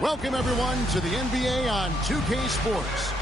Welcome, everyone, to the NBA on 2K Sports.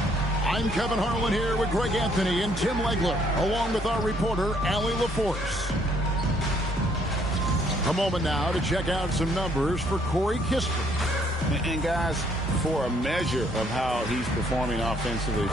I'm Kevin Harlan here with Greg Anthony and Tim Legler, along with our reporter, Allie LaForce. A moment now to check out some numbers for Corey Kispert. And guys, for a measure of how he's performing offensively,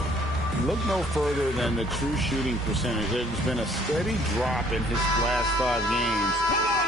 look no further than the true shooting percentage. There's been a steady drop in his last 5 games,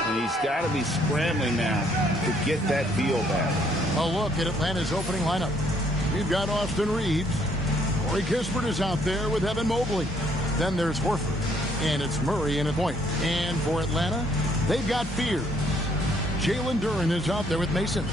and he's got to be scrambling now to get that feel back. A look at Atlanta's opening lineup. We've got Austin Reeves. Corey Kispert is out there with Evan Mobley. Then there's Horford, and it's Murray in a point. And for Atlanta, they've got Fears. Jalen Duren is out there with Mason.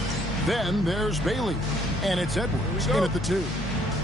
Then there's Bailey, and it's Edwards in at the 2.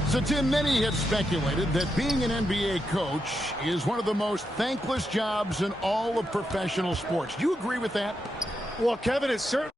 So, Tim, many have speculated that being an NBA coach is one of the most thankless jobs in all of professional sports. Do you agree with that? Well, Kevin, it certainly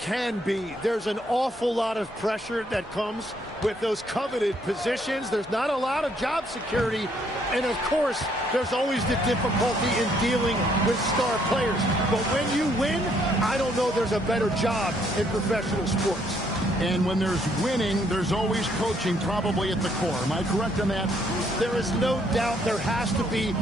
can be. There's an awful lot of pressure that comes with those coveted positions. There's not a lot of job security. And, of course, there's always the difficulty in dealing with star players. But when you win, I don't know there's a better job in professional sports. And when there's winning, there's always coaching probably at the core. Am I correct on that? There is no doubt there has to be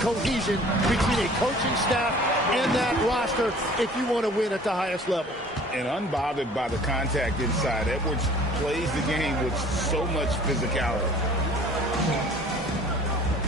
cohesion between a coaching staff and that roster if you want to win at the highest level. And unbothered by the contact inside, Edwards plays the game with so much physicality.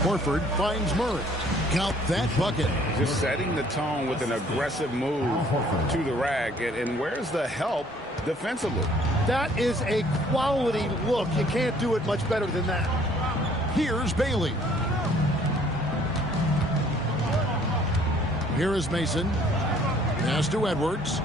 Horford finds Murray. Count that bucket. Just setting the tone with an aggressive move to the rack. And where's the help defensively? That is a quality look. You can't do it much better than that. Here's Bailey. Here is Mason. Pass to Edwards.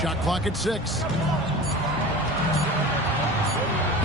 Shot clock at 6.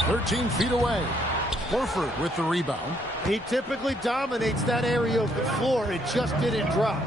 13 feet away. Horford with the rebound. He typically dominates that area of the floor. It just didn't drop.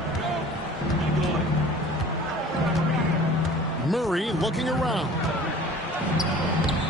Murray looking around.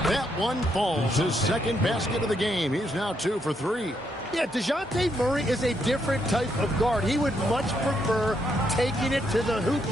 That one falls. His second basket of the game. He's now 2 for 3. Yeah, DeJounte Murray is a different type of guard. He would much prefer taking it to the hoop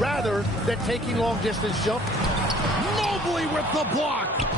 rather than taking long-distance jump. Mobley with the block.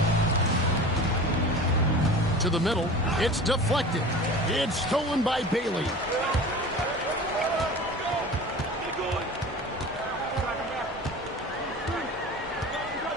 To the middle. It's deflected. It's stolen by Bailey.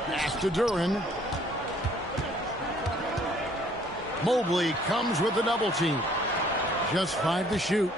Pass to Duren. Mobley comes with the double team. Just 5 to shoot.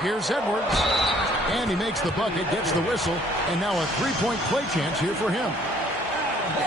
Here's Edwards. And he makes the bucket, gets the whistle, and now a 3-point play chance here for him.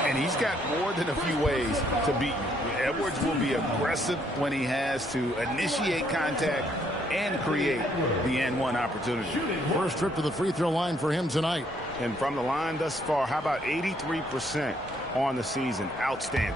And he's got more than a few ways to beat you. Edwards will be aggressive when he has to initiate contact and create the N1 opportunity. First trip to the free throw line for him tonight. And from the line thus far, how about 83% on the season? Outstanding.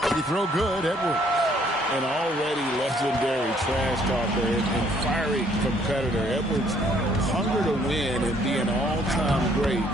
Free throw good, Edwards. An already legendary trash talker and fiery competitor. Edwards' hunger to win and be an all-time great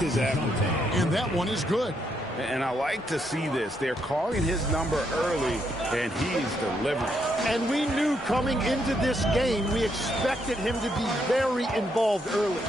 is afterthought. And that one is good. And I like to see this. They're calling his number early, and he's delivering. And we knew coming into this game, we expected him to be very involved early.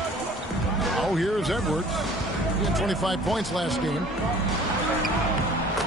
Oh, here's Edwards. He had 25 points last game.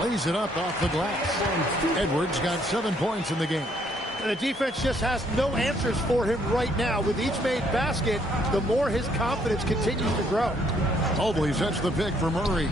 Lays it up off the glass. Edwards got 7 points in the game. And the defense just has no answers for him right now. With each made basket, the more his confidence continues to grow. Mobley sets the pick for Murray.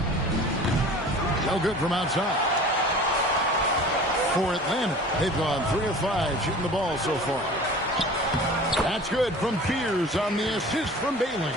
No good from outside. For Atlanta, they've gone 3 of 5 shooting the ball so far. That's good from Fears on the assist from Bailey.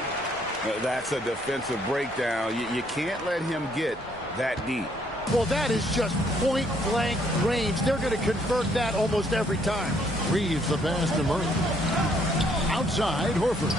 That's a defensive breakdown. You can't let him get that deep. Well, that is just point-blank range. They're going to convert that almost every time. Reeves the pass to Murray. Outside, Horford.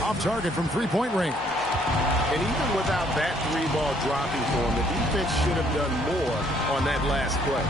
Off target from three-point range. And even without that 3-ball dropping for him, the defense should have done more on that last play.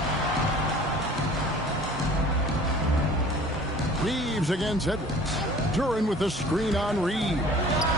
Reeves against Edwards. Duran with the screen on Reed.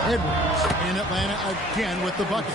Edwards in Atlanta again with the bucket.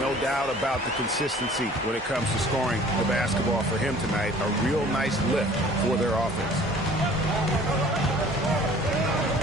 No doubt about the consistency when it comes to scoring the basketball for him tonight. A real nice lift for their offense.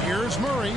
Here's Murray.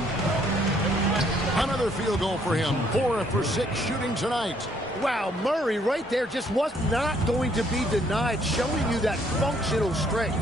Another field goal for him. 4 for 6 shooting tonight. Wow, Murray right there just was not going to be denied, showing you that functional strength.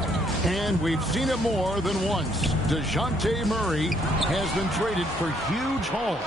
And we've seen it more than once. DeJounte Murray has been traded for huge hauls.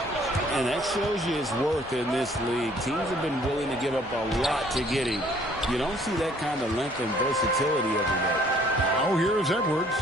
And that shows you his worth in this league. Teams have been willing to give up a lot to get him. You don't see that kind of length and versatility every day. Now here's Edwards.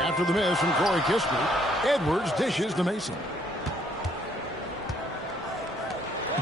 After the miss from Corey Kispert, Edwards dishes to Mason.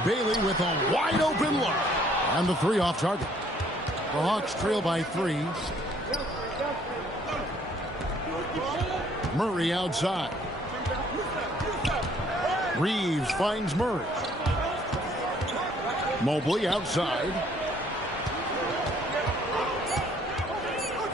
Bailey with a wide open look. And the 3 off target. The Hawks trail by 3. Murray outside. Reeves finds Murray. Mobley outside.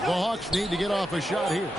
The Hawks need to get off a shot here.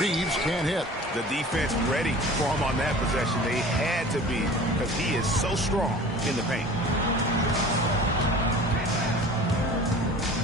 Reeves can't hit. The defense ready for him on that possession. They had to be, because he is so strong in the paint.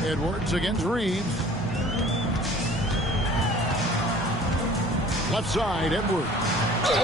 Edwards against Reeves. Left side, Edwards.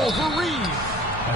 Over Reeves.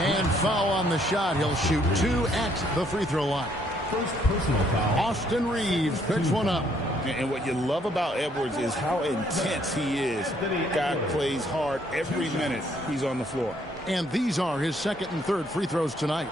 And foul on the shot. He'll shoot 2 at the free throw line. First personal foul. Austin Reeves picks one up. And what you love about Edwards is how intense he is. Guy plays hard every minute he's on the floor. And these are his 2nd and 3rd free throws tonight.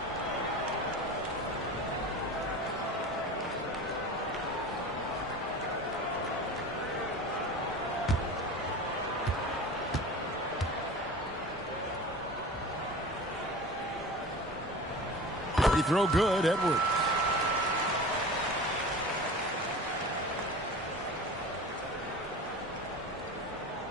Free throw good, Edwards.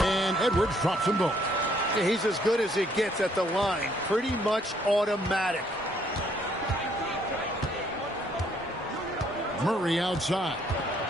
And Edwards drops them both. Yeah, he's as good as it gets at the line. Pretty much automatic. Murray outside.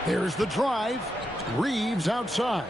Here's the drive. Reeves outside.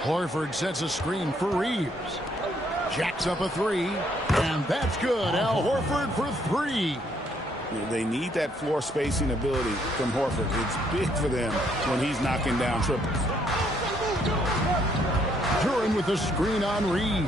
Horford sets a screen for Reeves. Jacks up a 3. And that's good. Al Horford for 3. They need that floor spacing ability from Horford. It's big for them when he's knocking down triples. Duran with the screen on Reed.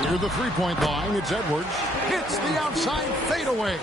Near the 3-point line, it's Edwards. Hits the outside fadeaway.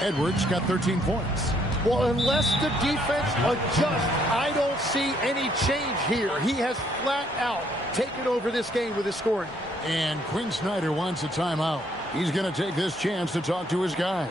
Edwards got 13 points. Well, unless the defense adjusts, I don't see any change here. He has flat out taken over this game with his scoring. And Quinn Snyder wants a timeout. He's going to take this chance to talk to his guys.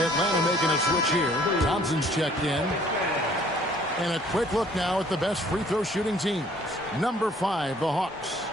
Atlanta making a switch here. Thompson's checked in. And a quick look now at the best free throw shooting teams. Number 5, the Hawks.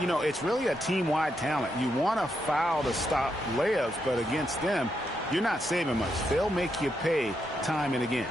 You know, it's really a team-wide talent. You want to foul to stop layups, but against them, you're not saving much. They'll make you pay time and again.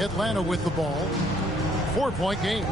Atlanta with the ball. 4-point game.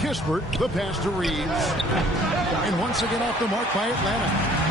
Kispert, the pass to Reeves. And once again off the mark by Atlanta.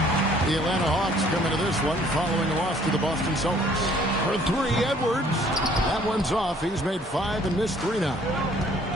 The Atlanta Hawks come into this one following a loss to the Boston Celtics. For three, Edwards. That one's off. He's made 5 and missed 3 now.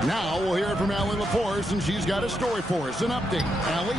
Now we'll hear from Allie LaForce, and she's got a story for us. An update. Allie?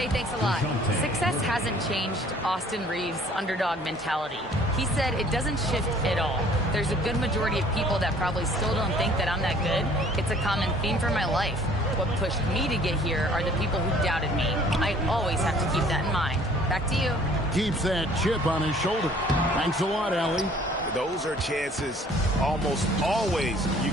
Hey, thanks a lot. Success hasn't changed Austin Reeves' underdog mentality. He said it doesn't shift at all. There's a good majority of people that probably still don't think that I'm that good. It's a common theme for my life. What pushed me to get here are the people who doubted me. I always have to keep that in mind. Back to you. Keeps that chip on his shoulder. Thanks a lot, Allie. Those are chances almost always you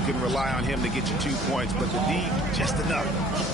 can rely on him to get you 2 points, but the D just enough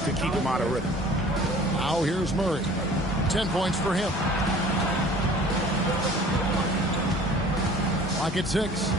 to keep him out of rhythm. Now here's Murray. 10 points for him. Clock at 6.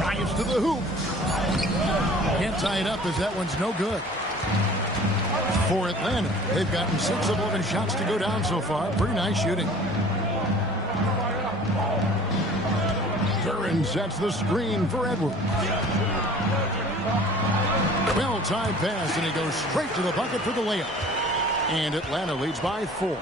Drives to the hoop. Can't tie it up as that one's no good. For Atlanta, they've gotten 6 of 11 shots to go down so far. Pretty nice shooting. Duran sets the screen for Edwards. Well-timed pass, and he goes straight to the bucket for the layup. And Atlanta leads by 4.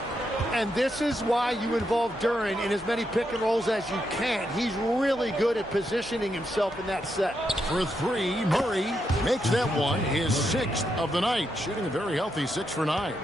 And this is why you involve Duran in as many pick and rolls as you can. He's really good at positioning himself in that set. For 3, Murray makes that one his 6th of the night, shooting a very healthy 6 for 9.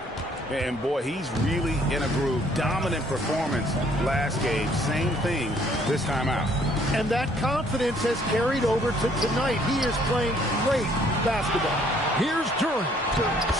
And boy, he's really in a groove. Dominant performance last game. Same thing this time out. And that confidence has carried over to tonight. He is playing great basketball. Here's Duran.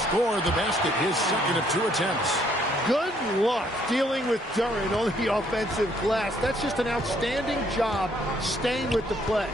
Scored the basket, his 2nd of 2 attempts. Good luck dealing with Duran on the offensive glass. That's just an outstanding job staying with the play.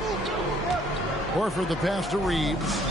Horford the pass to Reeves.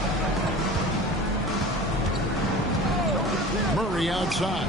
Murray outside.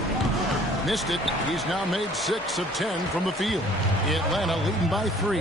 Missed it. He's now made 6 of 10 from the field. Atlanta leading by 3.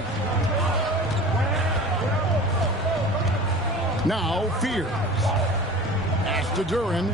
Now Fears. Pass to Duran.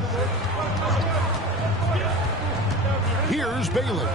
Here's Bailey.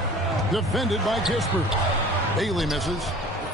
Defended by Kispert. Bailey misses.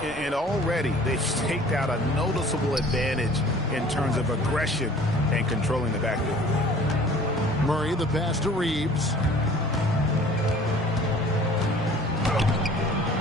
And already they've staked out a noticeable advantage in terms of aggression and controlling the backcourt. Murray the pass to Reeves.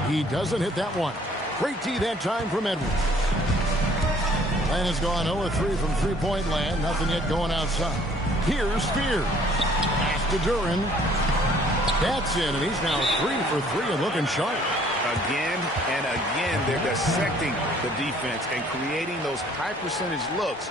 He doesn't hit that one. Great tee that time from Edwards. Atlanta's gone 0-3 from three-point land. Nothing yet going outside. Here's Spears. Pass to Duran. That's in, and he's now 3 for 3 and looking sharp. Again and again, they're dissecting the defense and creating those high-percentage looks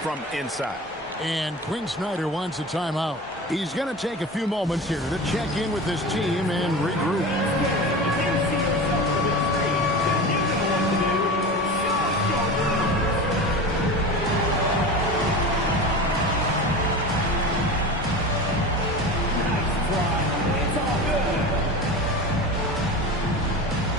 from inside. And Quinn Snyder wants a timeout. He's going to take a few moments here to check in with his team and regroup.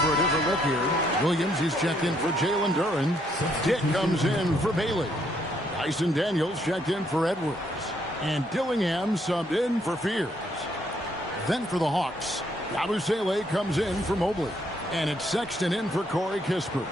For a different look here. Williams, he's checked in for Jalen Duran. Dick comes in for Bailey. Dyson Daniels checked in for Edwards. And Dillingham subbed in for Fears. Then for the Hawks, Yabusele comes in for Mobley. And it's Sexton in for Corey Kispert.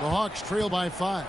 The Hawks trail by 5.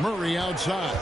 Murray outside.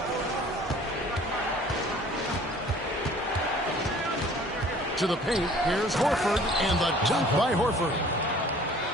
To the paint, here's Horford, and the dunk by Horford.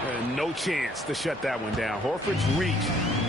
And no chance to shut that one down. Horford's reach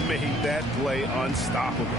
made that play unstoppable.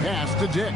Pass to Dick.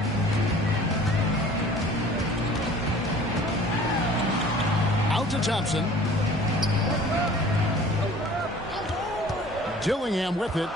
Out to Thompson. Dillingham with it.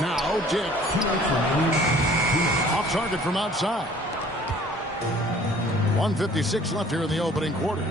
Now Dick. Off target from outside. 1:56 left here in the opening quarter.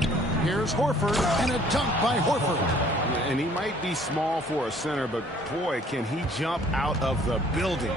Here's Horford, and a dunk by Horford. And he might be small for a center, but boy, can he jump out of the building.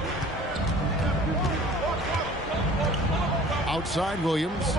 Outside Williams.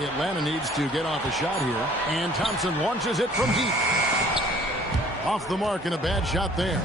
Atlanta needs to get off a shot here. And Thompson launches it from deep. Off the mark and a bad shot there.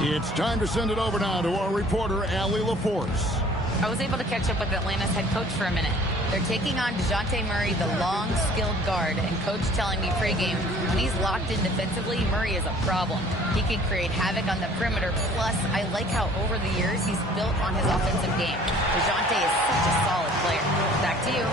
It's time to send it over now to our reporter, Allie LaForce. I was able to catch up with Atlanta's head coach for a minute. They're taking on DeJounte Murray, the long, skilled guard, and coach telling me pregame, when he's locked in defensively, Murray is a problem. He can create havoc on the perimeter. Plus, I like how over the years he's built on his offensive game. DeJounte is such a solid player. Back to you.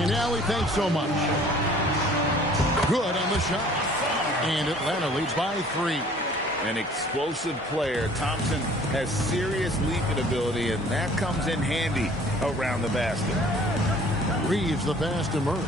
And Allie, thanks so much. Good on the shot. And Atlanta leads by 3. An explosive player. Thompson has serious leaping ability, and that comes in handy around the basket. Reeves the pass to Murray.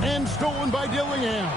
And stolen by Dillingham.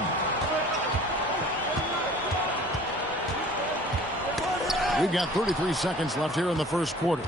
We've got 33 seconds left here in the first quarter.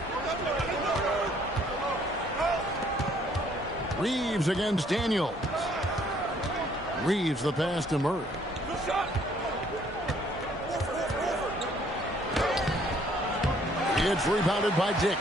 Reeves against Daniels. Reeves the pass to Murray. It's rebounded by Dick.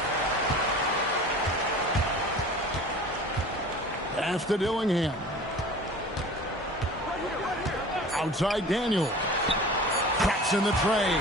Pass to Dillingham. Outside Daniels. Cracks in the tray.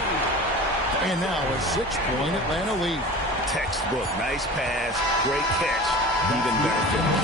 And now a 6-point Atlanta lead. Textbook. Nice pass. Great catch. Even better finish.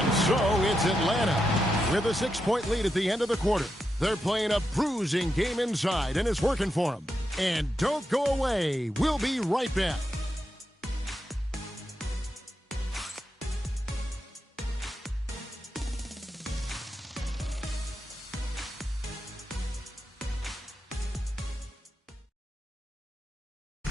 And so it's Atlanta with a 6-point lead at the end of the quarter. They're playing a bruising game inside, and it's working for them. And don't go away. We'll be right back.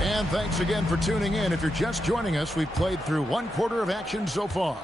And thanks again for tuning in. If you're just joining us, we've played through 1 quarter of action so far.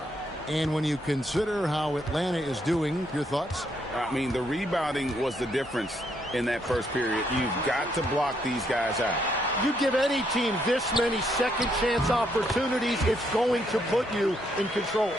And when you consider how Atlanta is doing, your thoughts? I mean, the rebounding was the difference in that first period. You've got to block these guys out. You give any team this many second chance opportunities, it's going to put you in control.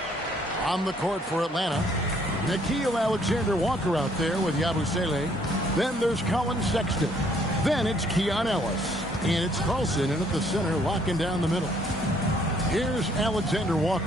On the court for Atlanta, Nickeil Alexander-Walker out there with Yabusele. Then there's Colin Sexton. Then it's Keon Ellis. And it's Carlson in at the center, locking down the middle. Here's Alexander-Walker.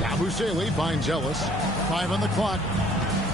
Yabusele finds Ellis. 5 on the clock.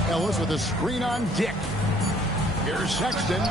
Ellis with a screen on Dick. Here's Sexton.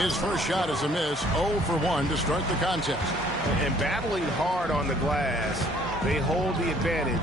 His first shot is a miss. 0 for 1 to start the contest. And battling hard on the glass, they hold the advantage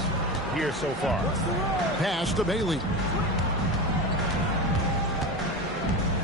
here so far. Pass to Bailey.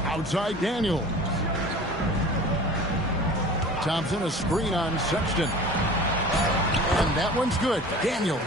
Outside Daniels. Thompson, a screen on Sexton. And that one's good. Daniels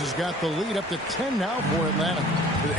has got the lead up to 10 now for Atlanta.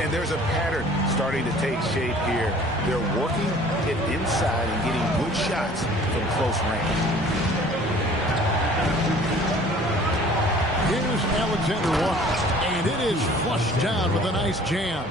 And there's a pattern starting to take shape here. They're working it inside and getting good shots from close range. Here's Alexander-Walker. And it is flushed down with a nice jam.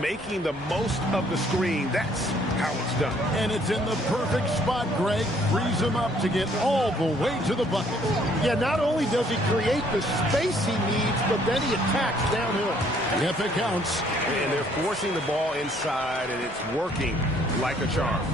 Making the most of the screen. That's how it's done. And it's in the perfect spot, Greg. Frees him up to get all the way to the bucket. Yeah, not only does he create the space he needs, but then he attacks downhill. If it counts. And they're forcing the ball inside, and it's working like a charm.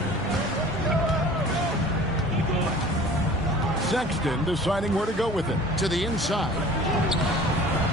Sexton deciding where to go with it. To the inside.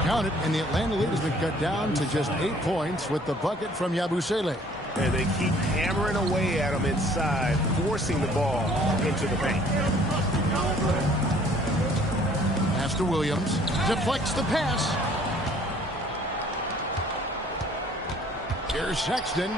Count it, and the Atlanta lead has been cut down to just 8 points with the bucket from Yabusele. And they keep hammering away at him inside, forcing the ball into the paint. Pass to Williams. Deflects the pass. Here's Sexton.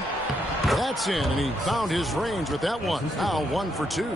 That's in, and he found his range with that one. Now 1 for 2.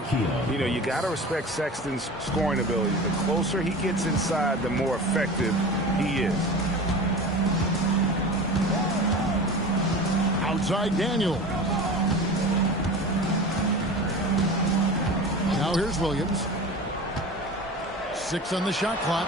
You know, you got to respect Sexton's scoring ability. The closer he gets inside, the more effective he is. Outside Daniel. Now here's Williams. 6 on the shot clock.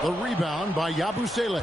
The rebound by Yabusele.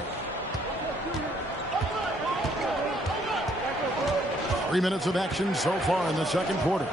3 minutes of action so far in the second quarter.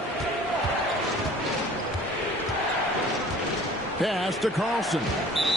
Pass to Carlson.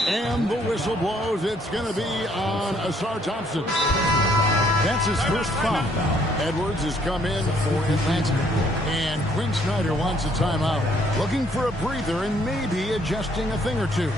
And the whistle blows. It's going to be on Asar Thompson. That's his first foul. Edwards has come in for Atlanta. And Quinn Snyder wants a timeout. Looking for a breather and maybe adjusting a thing or two.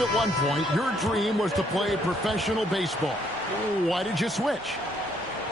At one point, your dream was to play professional baseball. Why did you switch?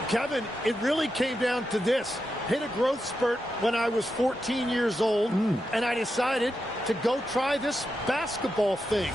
Kevin, it really came down to this. Hit a growth spurt when I was 14 years old, and I decided to go try this basketball thing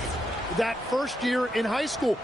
that first year in high school.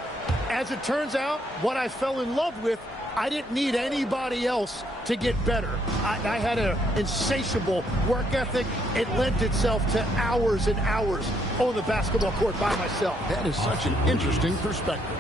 As it turns out, what I fell in love with, I didn't need anybody else to get better. I had an insatiable work ethic. It lent itself to hours and hours on the basketball court by myself. That is such an interesting perspective.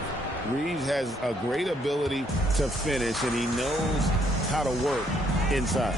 Reeves has a great ability to finish, and he knows how to work inside.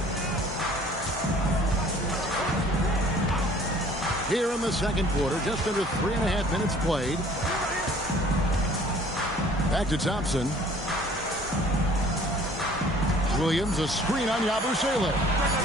Here in the second quarter, just under 3.5 minutes played. Back to Thompson. Williams, a screen on Yabusele.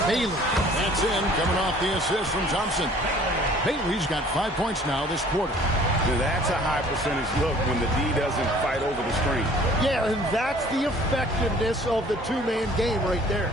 Bailey, that's in, coming off the assist from Thompson. Bailey's got 5 points now this quarter. That's a high percentage look when the D doesn't fight over the screen. Yeah, and that's the effectiveness of the two-man game right there.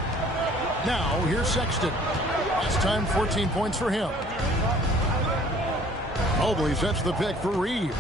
Now, here's Sexton. Last time, 14 points for him. Mobley sets the pick for Reeves.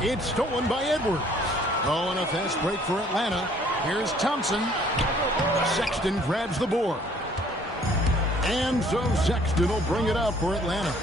It's stolen by Edwards. Oh, and a fast break for Atlanta. Here's Thompson. Sexton grabs the board. And so Sexton will bring it up for Atlanta.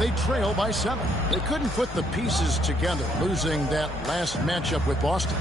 They trail by 7. They couldn't put the pieces together, losing that last matchup with Boston.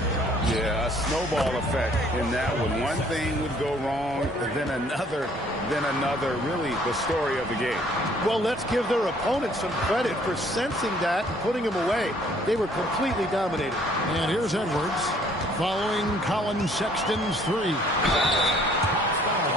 Yeah, a snowball effect in that one. One thing would go wrong, then another, really the story of the game. Well, let's give their opponents some credit for sensing that and putting them away. They were completely dominated. And here's Edwards following Colin Sexton's 3.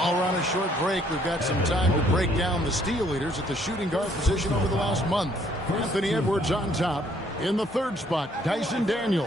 While we're on a short break, we've got some time to break down the steal leaders at the shooting guard position over the last month. Anthony Edwards on top. In the third spot, Dyson Daniel.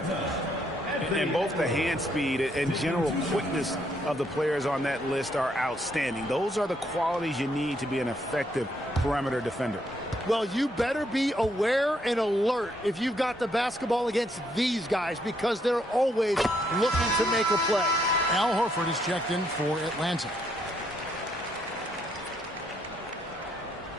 And both the hand speed and general quickness of the players on that list are outstanding. Those are the qualities you need to be an effective perimeter defender. Well, you better be aware and alert if you've got the basketball against these guys, because they're always looking to make a play. Al Horford is checked in for Atlanta.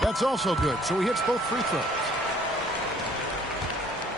That's also good, so he hits both free throws.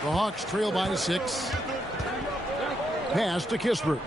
The Hawks trail by 6. Pass to Kispert.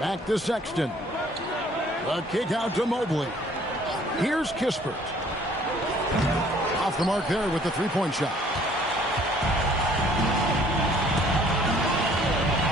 Back to Sexton. The kick out to Mobley. Here's Kispert. Off the mark there with the three-point shot.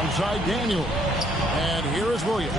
Outside Daniel. And here is Williams.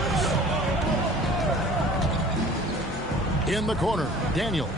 In the corner, Daniels.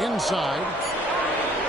Inside.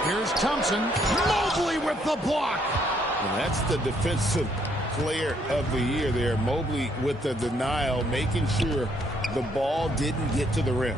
Here's Thompson. Mobley with the block. And that's the defensive player of the year there. Mobley with the denial, making sure the ball didn't get to the rim.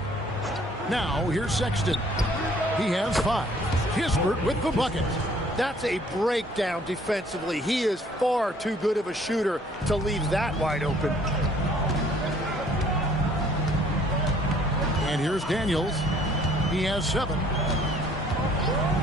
Now, here's Sexton. He has 5. Kispert with the bucket. That's a breakdown defensively. He is far too good of a shooter to leave that wide open. And here's Daniels. He has 7.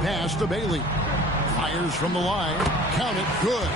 Pass to Bailey. Fires from the line. Count it. Good.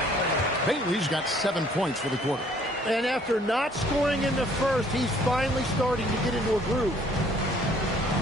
Bailey's got 7 points for the quarter. And after not scoring in the first, he's finally starting to get into a groove.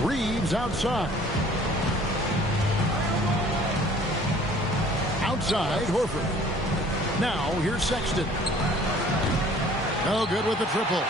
Reeves outside. Outside, Horford. Now, here's Sexton. No good with the triple.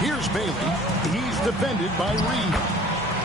Here's Bailey. He's defended by Reeves.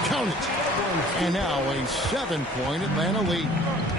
Count it. And now a 7-point Atlanta lead.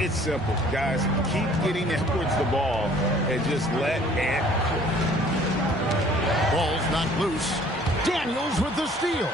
It's simple, guys. Keep getting Edwards the ball and just let Ant cook. Ball's knocked loose. Daniels with the steal.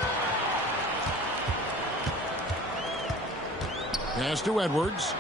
Pass to Edwards.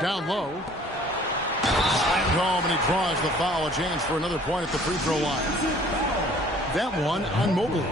Down low. Slammed home, and he draws the foul. A chance for another point at the free throw line. That one on Mobley.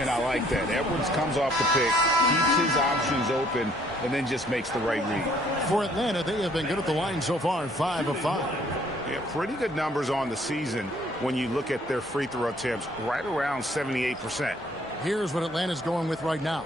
And I like that. Edwards comes off the pick, keeps his options open, and then just makes the right read. For Atlanta, they have been good at the line so far, 5 of 5. Yeah, pretty good numbers on the season when you look at their free throw attempts, right around 78%. Here's what Atlanta's going with right now.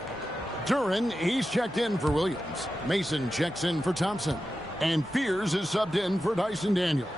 Duren, he's checked in for Williams. Mason checks in for Thompson. And Fears is subbed in for Dyson Daniels.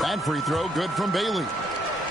That free throw good from Bailey.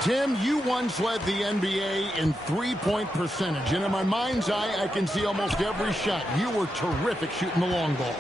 Tim, you once led the NBA in three-point percentage, and in my mind's eye, I can see almost every shot. You were terrific shooting the long ball.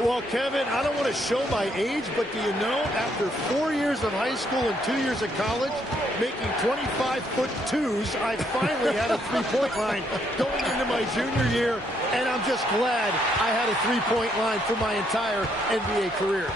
Well, Kevin, I don't want to show my age, but do you know, after 4 years of high school and 2 years of college, making 25-foot twos, I finally had a three-point line going into my junior year, and I'm just glad I had a three-point line for my entire NBA career.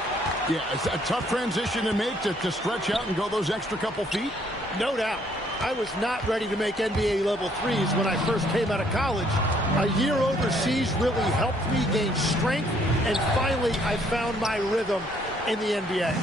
Yeah, it's a tough transition to make to stretch out and go those extra couple feet. No doubt. I was not ready to make NBA level threes when I first came out of college. A year overseas really helped me gain strength, and finally I found my rhythm in the NBA.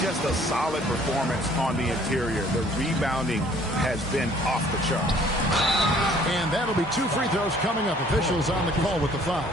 Just a solid performance on the interior. The rebounding has been off the chart. And that'll be 2 free throws coming up. Officials on the call with the foul.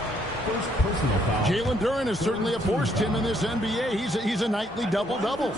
First personal foul. Jalen Duren is certainly a force, Tim, in this NBA. He's a nightly double-double.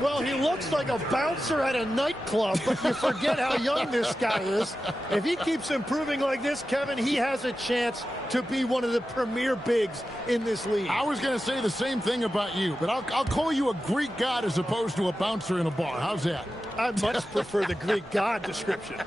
Well, he looks like a bouncer at a nightclub, but you forget how young this guy is. If he keeps improving like this, Kevin, he has a chance to be one of the premier bigs in this league. I was going to say the same thing about you, but I'll call you a Greek god as opposed to a bouncer in a bar. How's that? I much prefer the Greek god description.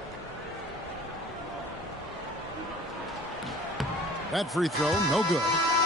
That free throw, no good.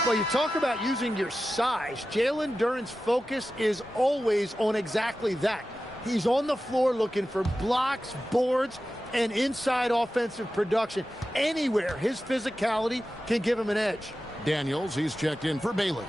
Well, you talk about using your size. Jalen Duren's focus is always on exactly that. He's on the floor looking for blocks, boards, and inside offensive production. Anywhere his physicality can give him an edge. Daniels, he's checked in for Bailey.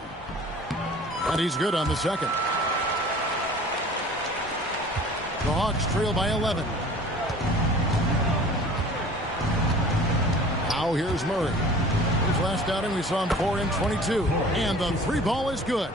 And he's good on the second. The Hawks trail by 11. Now here's Murray. His last outing, we saw him pour in 22. And the 3 ball is good.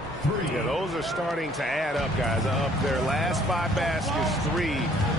Yeah, those are starting to add up, guys. Up their last 5 baskets, 3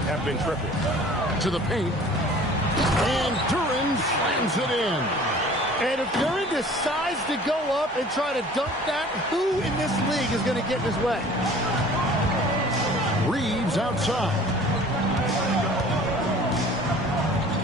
have been tripled. To the paint. And Duren slams it in. And if Duren decides to go up and try to dunk that, who in this league is going to get in his way? Reeves outside.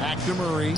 Back to Murray.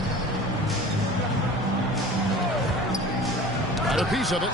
Got a piece of it.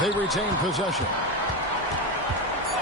They retain possession.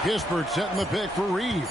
Kispert setting the pick for Reeves.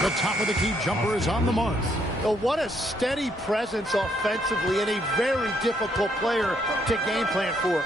The top of the key jumper is on the mark. Oh, what a steady presence offensively and a very difficult player to game plan for.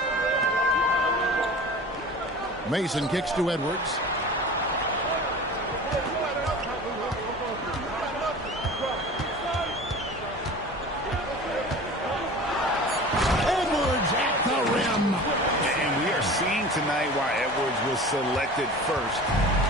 Mason kicks to Edwards. tonight why Edwards was selected first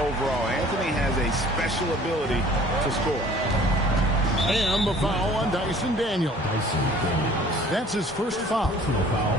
overall. Anthony has a special ability to score. And the foul on Dyson Daniels. That's his first foul. Personal foul.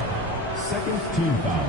Second team foul.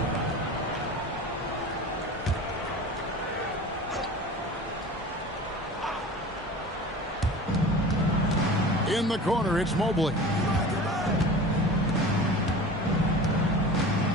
In the corner, it's Mobley.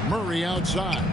Murray outside.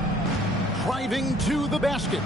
Driving to the basket.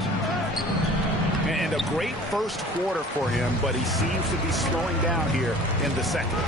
And a great first quarter for him, but he seems to be slowing down here in the second.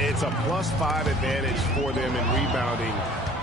It's a +5 advantage for them in rebounding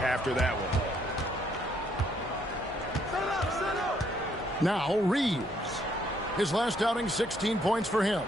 after that one. Now Reeves. His last outing, 16 points for him.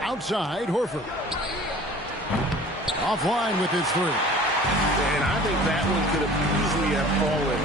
Outside, Horford. Offline with his three. And I think that one could have easily have fallen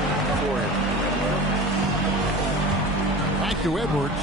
for him. Back to Edwards.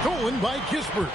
Stolen by Kispert.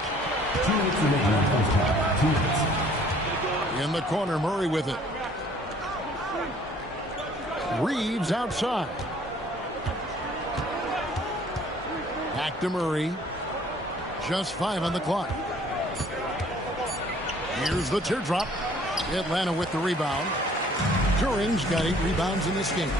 2 minutes remaining on first half. 2 minutes. In the corner, Murray with it. Reeves outside. Back to Murray. Just 5 on the clock. Here's the teardrop. Atlanta with the rebound. Turing's got 8 rebounds in this game.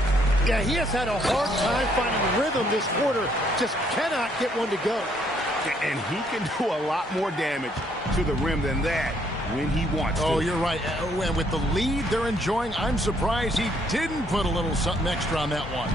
Yeah, he has had a hard time finding rhythm this quarter. Just cannot get one to go. And he can do a lot more damage to the rim than that when he wants to. Oh, you're right. And with the lead they're enjoying, I'm surprised he didn't put a little something extra on that one.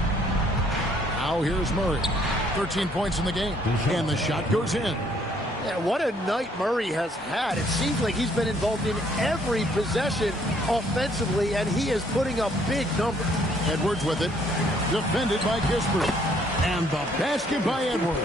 Now here's Murray. 13 points in the game. And the shot goes in. Yeah, what a night Murray has had. It seems like he's been involved in every possession offensively, and he is putting up big numbers. Edwards with it. Defended by Kispert. And the basket by Edwards.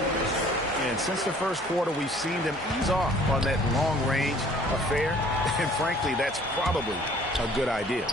And since the first quarter, we've seen them ease off on that long-range affair. And frankly, that's probably a good idea.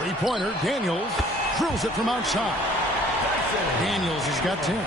Three-pointer, Daniels drills it from outside. Daniels has got 10.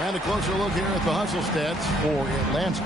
And a closer look here at the hustle stats for Atlanta.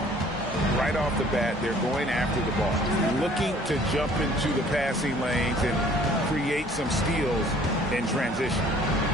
Right off the bat, they're going after the ball, looking to jump into the passing lanes and create some steals in transition.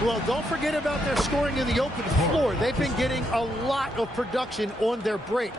Well, don't forget about their scoring in the open floor. They've been getting a lot of production on their break.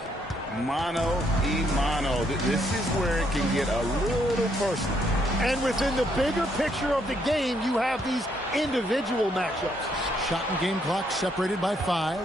Mano. This is where it can get a little personal. And within the bigger picture of the game, you have these individual matchups. Shot and game clock separated by 5.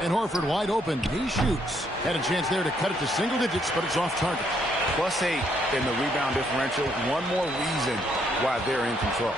And Horford wide open. He shoots. Had a chance there to cut it to single digits, but it's off target. +8 in the rebound differential. One more reason why they're in control.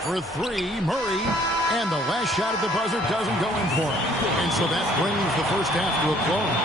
For 3, Murray. And the last shot at the buzzer doesn't go in for him. And so that brings the first half to a close.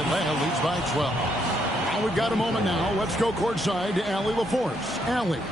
Atlanta leads by 12. Now we've got a moment now. Let's go courtside to Allie LaForce. Allie.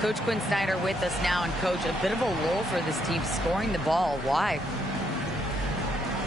Coach Quinn Snyder with us now. And, Coach, a bit of a lull for this team scoring the ball. Why?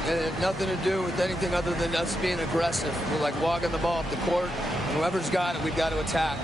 It had nothing to do with anything other than us being aggressive. We're like walking the ball up the court, and whoever's got it, we've got to attack.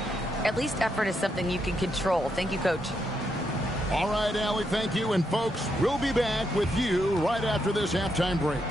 At least effort is something you can control. Thank you, Coach. All right, Allie, thank you. And, folks, we'll be back with you right after this halftime break.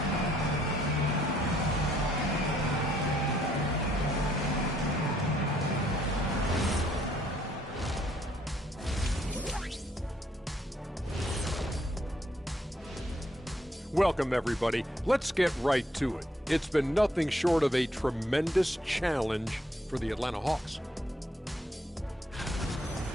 Welcome, everybody. Let's get right to it. It's been nothing short of a tremendous challenge for the Atlanta Hawks.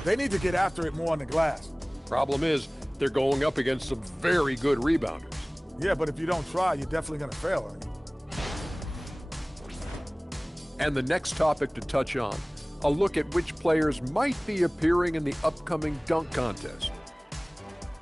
They need to get after it more on the glass. Problem is, they're going up against some very good rebounders. Yeah, but if you don't try, you're definitely going to fail, aren't you? And the next topic to touch on, a look at which players might be appearing in the upcoming dunk contest.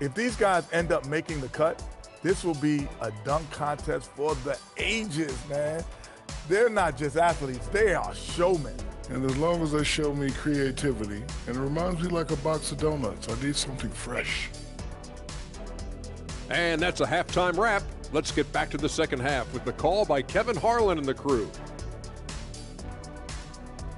If these guys end up making the cut, this will be a dunk contest for the ages, man. They're not just athletes, they are showmen. And as long as they show me creativity, and it reminds me like a box of donuts, I need something fresh. And that's a halftime wrap. Let's get back to the second half with the call by Kevin Harlan and the crew.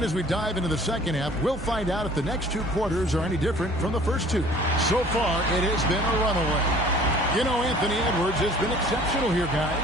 And as we dive into the second half, we'll find out if the next 2 quarters are any different from the first 2. So far, it has been a runaway. You know, Anthony Edwards has been exceptional here, guys.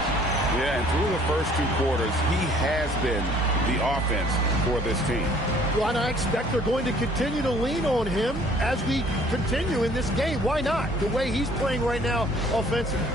Yeah, and through the first 2 quarters, he has been the offense for this team. Well, and I expect they're going to continue to lean on him as we continue in this game. Why not? The way he's playing right now offensively.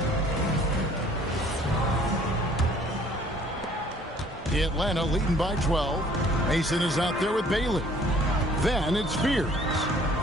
Atlanta leading by 12. Mason is out there with Bailey. Then it's Spears.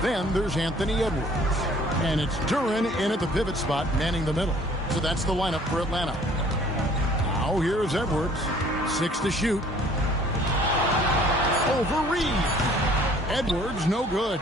Then there's Anthony Edwards. And it's Duren in at the pivot spot, manning the middle. So that's the lineup for Atlanta. Now here's Edwards. 6 to shoot. Over Reed. Edwards, no good.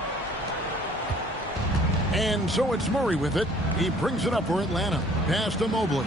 And so it's Murray with it. He brings it up for Atlanta. Pass to Mobley.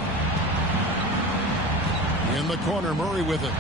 In the corner, Murray with it.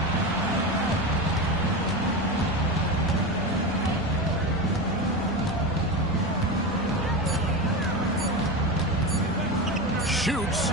Shoots.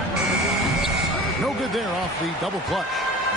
No good there off the double clutch.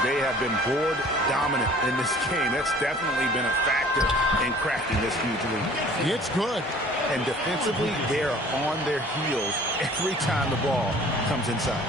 They have been board dominant in this game. That's definitely been a factor in cracking this huge lead. It's good. And defensively, they're on their heels every time the ball comes inside.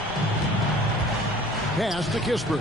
Pass to Kispert.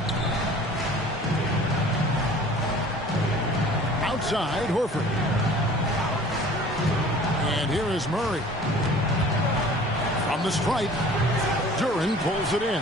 Outside, Horford. And here is Murray. From the stripe, Duren pulls it in.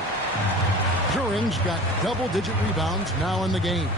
Duren's got double-digit rebounds now in the game.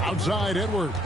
Outside, Edwards.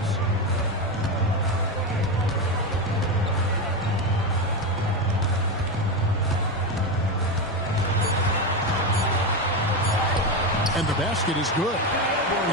And the basket is good.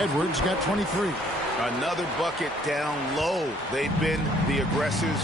Edwards got 23. Another bucket down low. They've been the aggressors,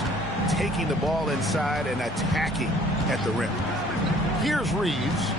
taking the ball inside and attacking at the rim. Here's Reeves.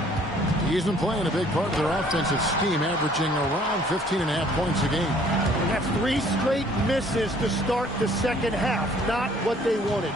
He's been playing a big part of their offensive scheme, averaging around 15.5 points a game. And that's 3 straight misses to start the second half. Not what they wanted.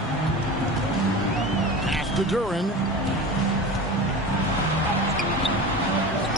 Pass to Duren.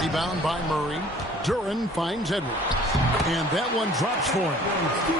Rebound by Murray. Duren finds Edwards. And that one drops for him.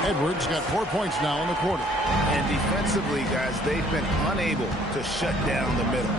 Edwards got 4 points now in the quarter. And defensively, guys, they've been unable to shut down the middle.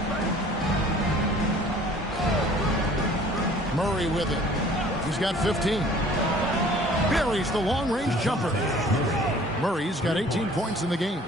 Murray with it. He's got 15. Buries the long-range jumper. Murray's got 18 points in the game.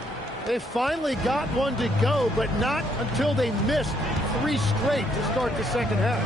They finally got one to go, but not until they missed 3 straight to start the second half.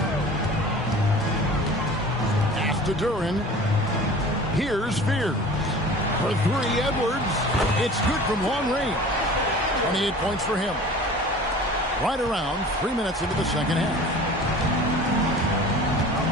Pass to Duren. Here's Spears. For 3, Edwards. It's good from long range. 28 points for him. Right around 3 minutes into the second half.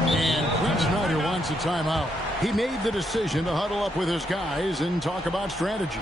And Quinn Snyder wants a timeout. He made the decision to huddle up with his guys and talk about strategy.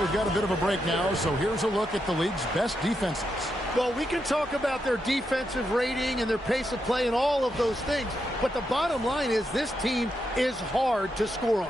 We've got a bit of a break now, so here's a look at the league's best defenses. Well, we can talk about their defensive rating and their pace of play and all of those things, but the bottom line is this team is hard to score on.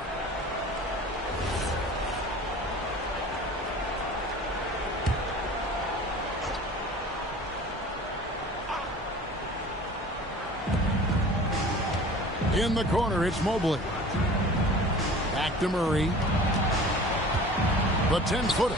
In the corner, it's Mobley. Back to Murray. The 10-footer.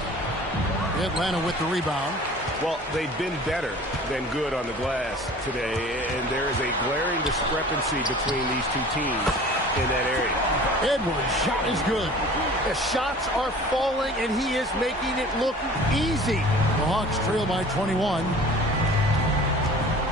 Atlanta with the rebound. Well, they've been better than good on the glass today, and there is a glaring discrepancy between these two teams in that area. Edwards' shot is good. The shots are falling, and he is making it look easy. The Hawks trail by 21.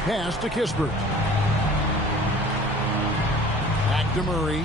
Pass to Kispert. Back to Murray.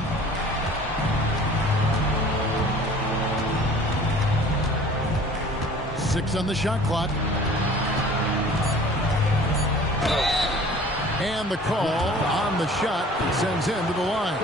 Six on the shot clock. And the call on the shot sends him to the line.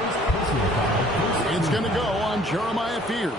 It's going to go on Jeremiah Fears.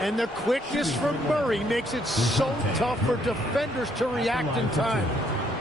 And the quickness from Murray makes it so tough for defenders to react in time.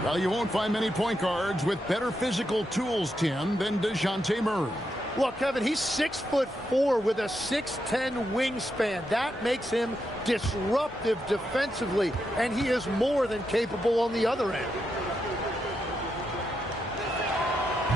Well, you won't find many point guards with better physical tools, Tim, than DeJounte Murray. Well, Kevin, he's 6'4" with a 6'10" wingspan. That makes him disruptive defensively, and he is more than capable on the other end.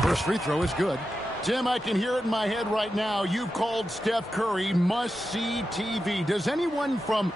First free throw is good. Tim, I can hear it in my head right now. You've called Steph Curry must-see TV. Does anyone from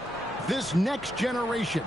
this next generation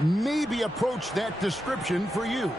maybe approach that description for you?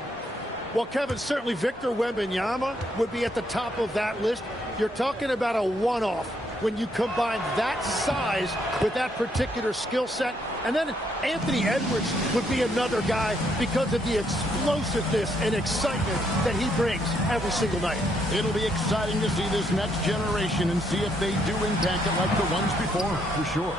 Well, Kevin, certainly Victor Wembanyama would be at the top of that list. You're talking about a one-off when you combine that size with that particular skill set. And then Anthony Edwards would be another guy because of the explosiveness and excitement that he brings every single night. It'll be exciting to see this next generation and see if they do impact it like the ones before, for sure.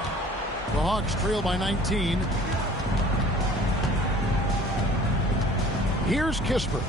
The Hawks trail by 19. Here's Kispert.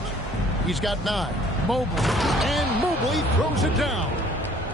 He's got 9. Mobley. And Mobley throws it down.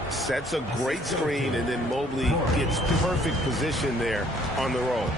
Sets a great screen, and then Mobley gets perfect position there on the roll.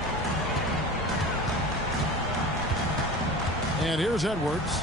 And here's Edwards.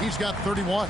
He's got 31.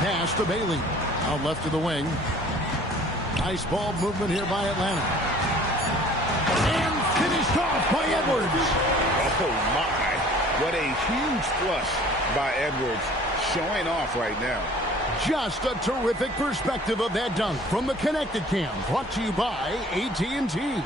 Pass to Bailey. Out left of the wing. Nice ball movement here by Atlanta. And finished off by Edwards. Oh, my. What a huge flush by Edwards. Showing off right now. Just a terrific perspective of that dunk from the Connected Cam, brought to you by AT&T.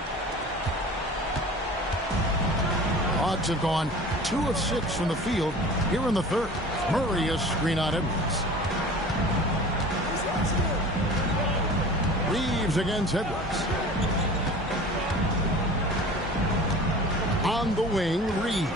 Hawks have gone 2 of 6 from the field here in the third. Murray is screen on Edwards. Reeves against Edwards. On the wing, Reeves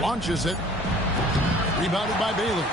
launches it. Rebounded by Bailey.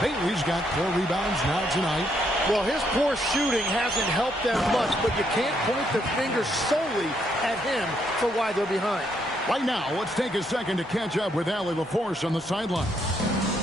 Bailey's got 4 rebounds now tonight. Well, his poor shooting hasn't helped them much, but you can't point the finger solely at him for why they're behind. Right now, let's take a second to catch up with Allie LaForce on the sideline.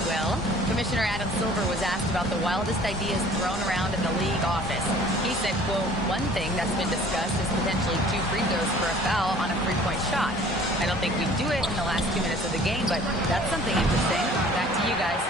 Well, Commissioner Adam Silver was asked about the wildest ideas thrown around in the league office. He said, quote, one thing that's been discussed is potentially 2 free throws for a foul on a 3-point shot. I don't think we'd do it in the last 2 minutes of the game, but that's something interesting. Back to you guys.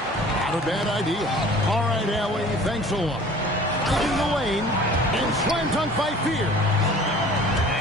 Not a bad idea. All right, Allie, thanks a lot. In the lane, and slam dunk by Fear.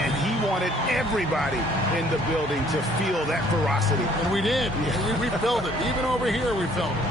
And he wanted everybody in the building to feel that ferocity. And we did. We felt it. Even over here, we felt it.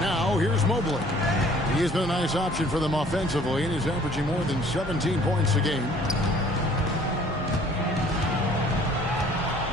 Now, here's Mobley. He's been a nice option for them offensively, and he's averaging more than 17 points a game.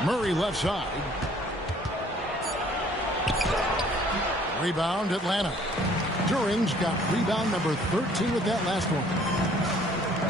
Murray left side. Rebound, Atlanta. During's got rebound number 13 with that last one.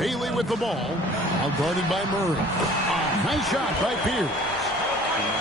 Bailey with the ball. Out guarded by Murray. Nice shot by Pierce.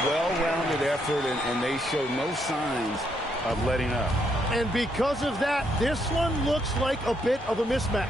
Well-rounded effort, and they show no signs of letting up. And because of that, this one looks like a bit of a mismatch.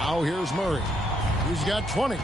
Now here's Murray. He's got 20.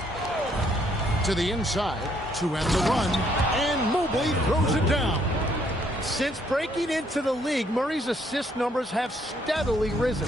To the inside to end the run. And Mobley throws it down. Since breaking into the league, Murray's assist numbers have steadily risen.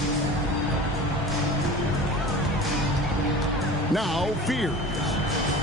Now Fears.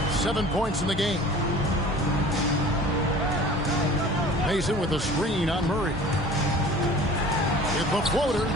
7 points in the game. Mason with a screen on Murray. With the floater.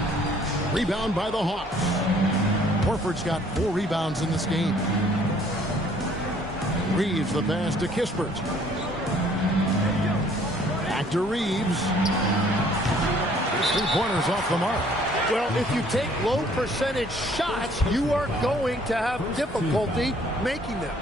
Rebound by the Hawks. Horford's got 4 rebounds in this game. Reeves the pass to Kispert. Back Back to Reeves. 3-pointers off the mark. Well, if you take low percentage shots, you are going to have difficulty making them.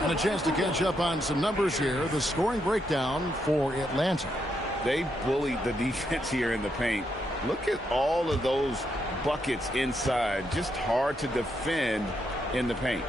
And a chance to catch up on some numbers here. The scoring breakdown for Atlanta. They bullied the defense here in the paint. Look at all of those buckets inside. Just hard to defend in the paint.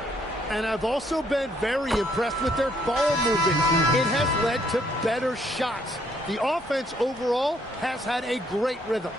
And I've also been very impressed with their ball movement. It has led to better shots. The offense overall has had a great rhythm.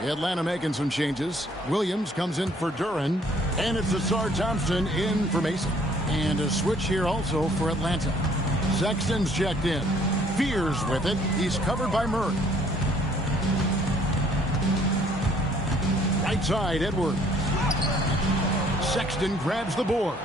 Atlanta making some changes. Williams comes in for Duran. And it's Asar Thompson in for Mason. And a switch here also for Atlanta. Sexton's checked in. Fears with it. He's covered by Murray. Right side, Edwards. Sexton grabs the board.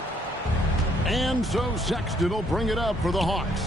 And so Sexton will bring it up for the Hawks.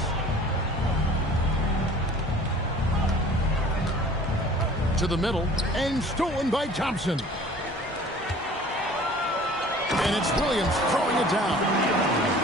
To the middle, and stolen by Thompson. And it's Williams throwing it down.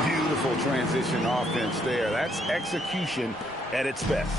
Beautiful transition offense there. That's execution at its best.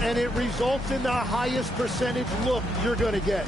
And it results in the highest percentage look you're going to get.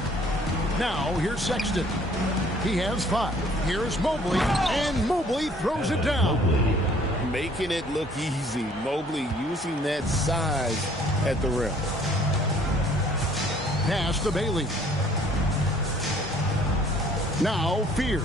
Now, here's Sexton. He has 5. Here's Mobley, and Mobley throws it down. Making it look easy. Mobley using that size at the rim. Pass to Bailey. Now Fears.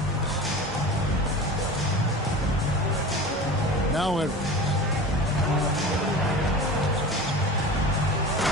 Now Edwards.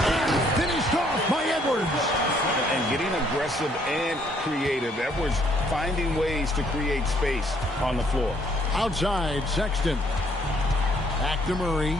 And finished off by Edwards. And getting aggressive and creative. Edwards finding ways to create space on the floor. Outside, Sexton. Back to Murray.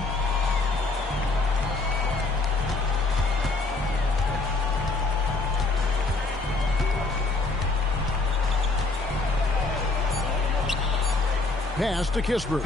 Pass to Kispert.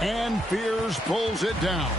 And Fears pulls it down.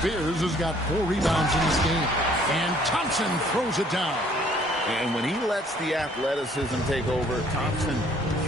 Fears has got 4 rebounds in this game. And Thompson throws it down. And when he lets the athleticism take over, Thompson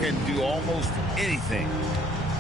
can do almost anything.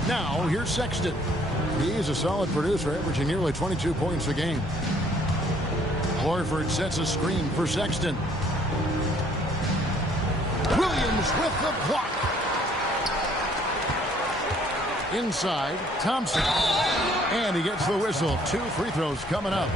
Now, here's Sexton. He is a solid producer, averaging nearly 22 points a game. Horford sets a screen for Sexton. Williams with the block. Inside, Thompson. And he gets the whistle. 2 free throws coming up.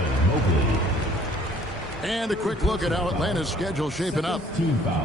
And a quick look at how Atlanta's schedule shaping up.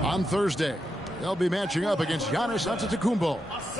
On Thursday, they'll be matching up against Giannis Antetokounmpo.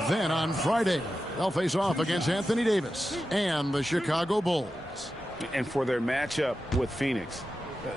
Then on Friday, they'll face off against Anthony Davis and the Chicago Bulls. And for their matchup with Phoenix,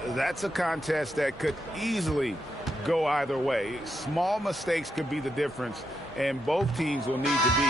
that's a contest that could easily go either way. Small mistakes could be the difference, and both teams will need to be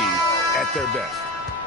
at their best.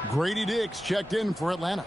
Grady Dix checked in for Atlanta.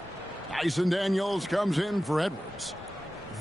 Dyson Daniels comes in for Edwards.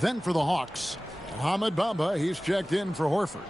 Then for the Hawks, Mohamed Bamba, he's checked in for Horford.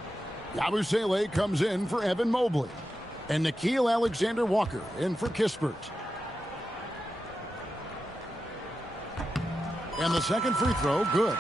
Yabusele comes in for Evan Mobley. And Nickeil Alexander-Walker in for Kispert. And the second free throw, good.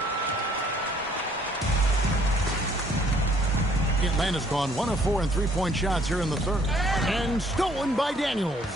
Atlanta's gone 1 of 4 in 3-point shots here in the third. And stolen by Daniels.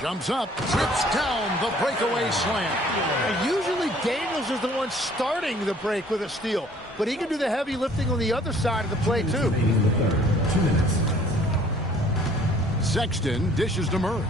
Jumps up, trips down the breakaway slam. And usually Daniels is the one starting the break with a steal, but he can do the heavy lifting on the other side of the play too. 2 minutes. Sexton dishes to Murray.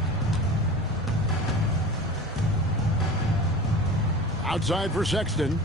Outside for Sexton.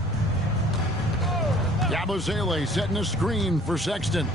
Yabusele setting a screen for Sexton.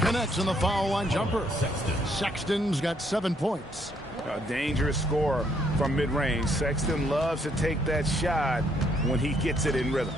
Connects on the foul line jumper. Sexton's got 7 points. A dangerous scorer from mid-range. Sexton loves to take that shot when he gets it in rhythm.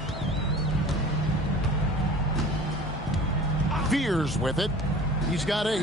Fears with it. He's got 8.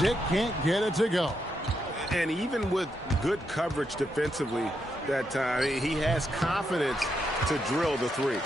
Dick can't get it to go. And even with good coverage defensively that time, he has confidence to drill the 3.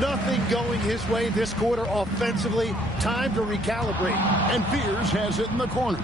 Nothing going his way this quarter offensively. Time to recalibrate. And Fears has it in the corner.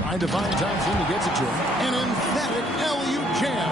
Trying to find Thompson, he gets it to him. An emphatic LU jam.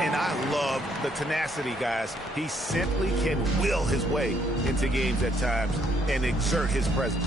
And I love the tenacity, guys. He simply can will his way into games at times and exert his presence.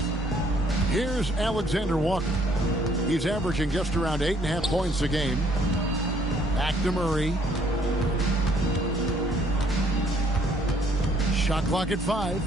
Here's Alexander Walker. He's averaging just around 8.5 points a game. Back to Murray. Shot clock at 5.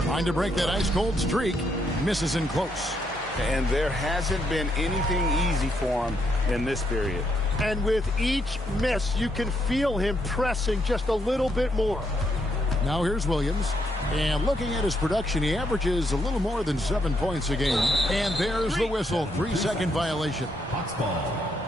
Trying to break that ice-cold streak. Misses in close. And there hasn't been anything easy for him in this period. And with each miss, you can feel him pressing just a little bit more. Now here's Williams. And looking at his production, he averages a little more than 7 points a game. And there's the whistle. 3-second violation. Hawks ball.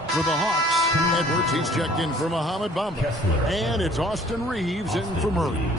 For the Hawks, Edwards, he's checked in for Mohamed Bamba. And it's Austin Reeves in for Murray.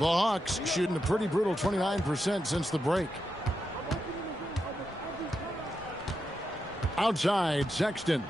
The Hawks shooting a pretty brutal 29% since the break. Outside, Sexton.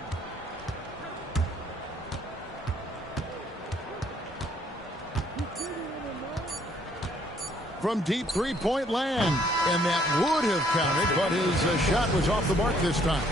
From deep three-point land. And that would have counted, but his shot was off the mark this time.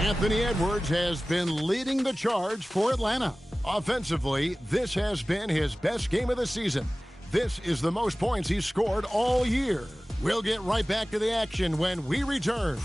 Anthony Edwards has been leading the charge for Atlanta. Offensively, this has been his best game of the season. This is the most points he's scored all year. We'll get right back to the action when we return.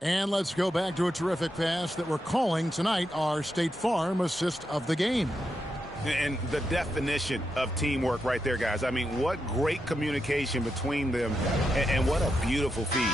And let's go back to a terrific pass that we're calling tonight our State Farm assist of the game. And the definition of teamwork right there, guys. I mean, what great communication between them, and what a beautiful feed.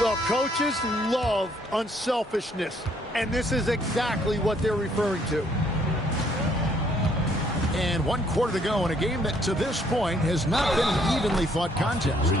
Well, coaches love unselfishness, and this is exactly what they're referring to. And 1 quarter to go in a game that to this point has not been an evenly fought contest.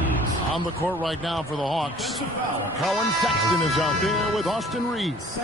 On the court right now for the Hawks, Colin Sexton is out there with Austin Reeves.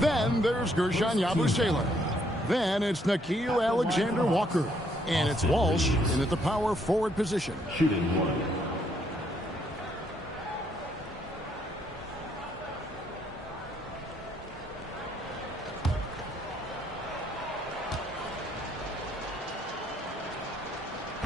Then there's Gershon Yabusele. Then it's Nickeil Alexander-Walker. And it's Walsh in at the power forward position. Shooting 1.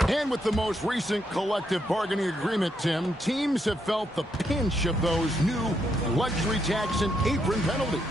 And with the most recent collective bargaining agreement, Tim, teams have felt the pinch of those new luxury tax and apron penalties.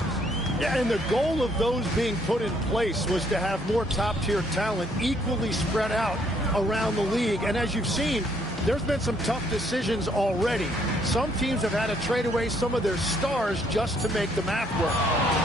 Yeah, and the goal of those being put in place was to have more top-tier talent equally spread out around the league. And as you've seen, there's been some tough decisions already. Some teams have had to trade away some of their stars just to make the math work.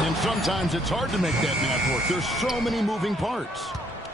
And sometimes it's hard to make that math work. There's so many moving parts.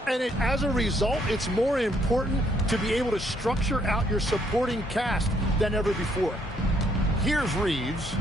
And as a result, it's more important to be able to structure out your supporting cast than ever before. Here's Reeves.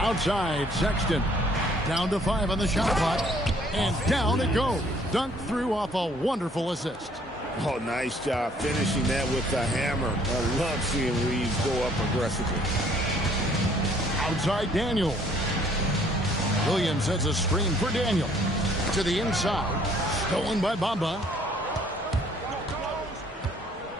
Outside, Sexton. Down to 5 on the shot clock. And down it goes. Dunked through off a wonderful assist. Oh, nice job finishing that with the hammer. I love seeing Reeves go up aggressively. Outside, Daniel. Williams sets a screen for Daniel. To the inside. Stolen by Bamba.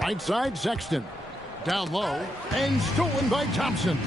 Right side, Sexton. Down low. And stolen by Thompson.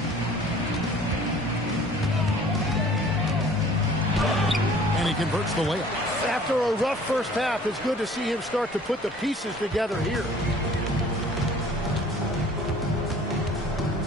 And he converts the layup. After a rough first half, it's good to see him start to put the pieces together here.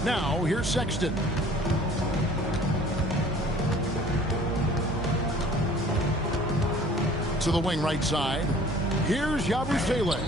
Now, here's Sexton. To the wing right side. Here's Yabusele.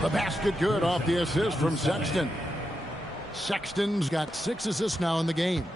The basket good off the assist from Sexton. Sexton's got 6 assists now in the game.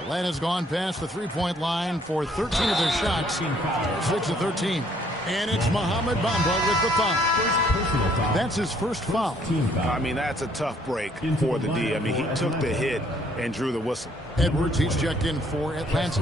Atlanta's gone past the three-point line for 13 of their shots. 6 of 13. And it's Mohamed Bamba with the foul. That's his first foul. I mean, that's a tough break for the D. I mean, he took the hit and drew the whistle. Edwards, he's checked in for Atlanta.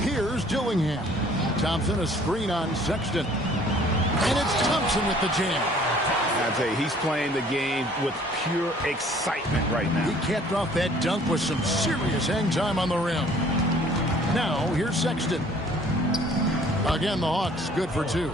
Here's Dillingham. Thompson, a screen on Sexton. And it's Thompson with the jam. I'd say he's playing the game with pure excitement right now. He capped off that dunk with some serious hang time on the rim. Now, here's Sexton. Again, the Hawks good for 2.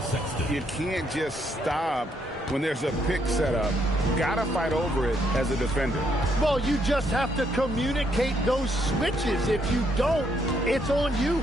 You can't just stop when there's a pick set up. Gotta fight over it as a defender. Well, you just have to communicate those switches. If you don't, it's on you.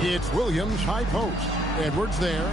It's Williams, high post. Edwards there.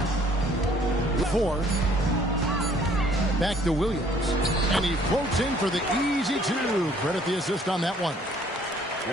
4. Back to Williams. And he floats in for the easy 2. Credit the assist on that one.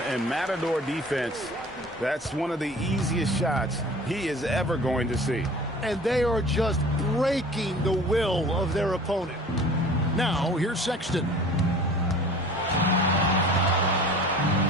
And Matador defense, that's one of the easiest shots he is ever going to see. And they are just breaking the will of their opponent. Now, here's Sexton.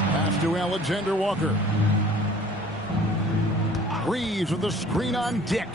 Pass to Alexander Walker. Reeves with the screen on Dick.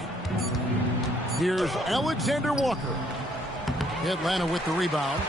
Here's Alexander Walker. Atlanta with the rebound.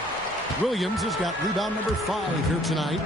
Williams has got rebound number 5 here tonight.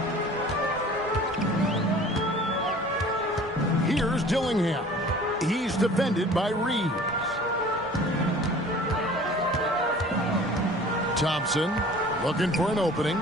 Here's Dillingham. He's defended by Reeves. Thompson looking for an opening.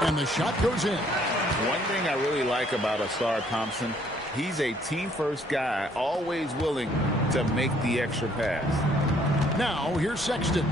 And the shot goes in. One thing I really like about Ausar Thompson, he's a team-first guy, always willing to make the extra pass. Now, here's Sexton.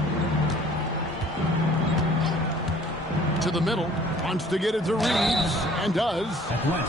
To the middle. Wants to get it to Reeves, and does.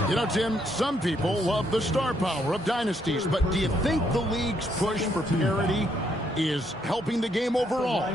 You know, Tim, some people love the star power of dynasties, but do you think the league's push for parity is helping the game overall?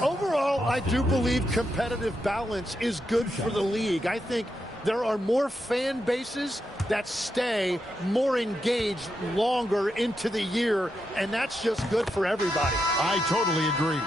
Overall, I do believe competitive balance is good for the league. I think there are more fan bases that stay more engaged longer into the year, and that's just good for everybody. I totally agree.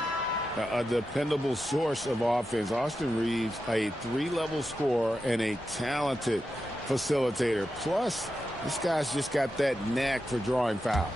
A dependable source of offense. Austin Reeves, a 3-level scorer and a talented facilitator. Plus, this guy's just got that knack for drawing fouls.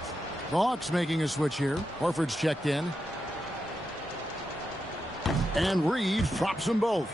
The Hawks making a switch here. Horford's checked in. And Reeves drops them both.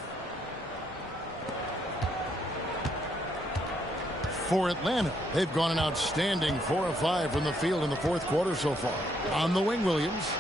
For Atlanta, they've gone an outstanding 4 of 5 from the field in the 4th quarter so far. On the wing, Williams.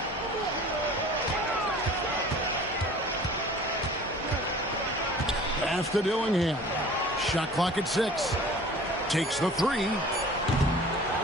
Pass to Dillingham. Shot clock at 6. Takes the 3.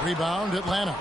Rebound, Atlanta.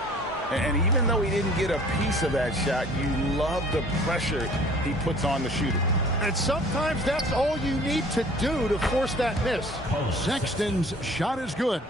And even though he didn't get a piece of that shot, you love the pressure he puts on the shooter. And sometimes that's all you need to do to force that miss. Sexton's shot is good.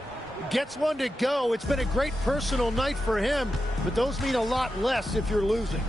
Gets one to go. It's been a great personal night for him, but those mean a lot less if you're losing.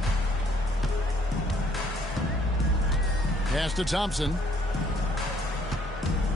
Pass to Thompson.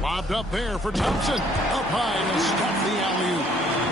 Lobbed up there for Thompson. Up high to stop the alley-oop.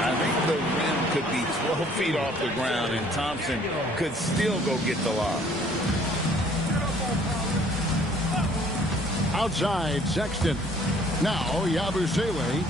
I think the rim could be 12 feet off the ground, and Thompson could still go get the lob. Outside, Sexton. Now, Yabusele.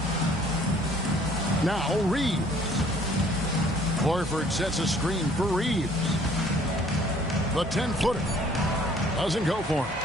Now, Reeves. Horford sets a screen for Reeves. The 10-footer doesn't go for him.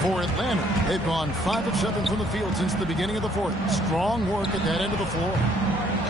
For Atlanta, they've gone 5 of 7 from the field since the beginning of the 4th. Strong work at that end of the floor.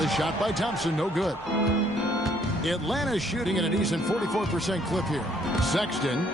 The shot by Thompson, no good. Atlanta's shooting at a decent 44% clip here. Sexton.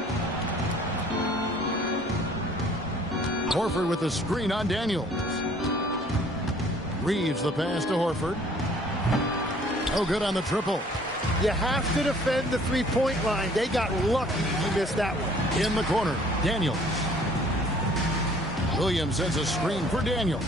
Horford with the screen on Daniels. Reeves the pass to Horford. No good on the triple. You have to defend the three-point line. They got lucky he missed that one. In the corner, Daniels. Williams sends a screen for Daniels.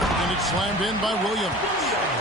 And it's slammed in by Williams.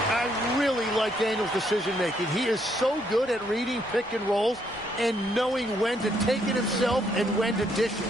I really like Daniels' decision-making. He is so good at reading pick and rolls and knowing when to take it himself and when to dish it.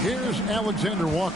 Here's Alexander Walker.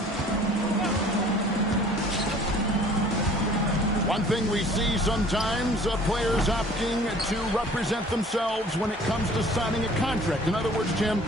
One thing we see sometimes, players opting to represent themselves when it comes to signing a contract. In other words, Jim,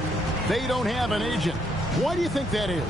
they don't have an agent. Why do you think that is?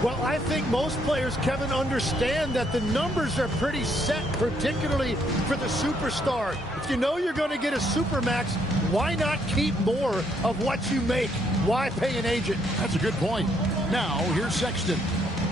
Well, I think most players, Kevin, understand that the numbers are pretty set, particularly for the superstar. If you know you're going to get a supermax, why not keep more of what you make? Why pay an agent? That's a good point. Now, here's Sexton.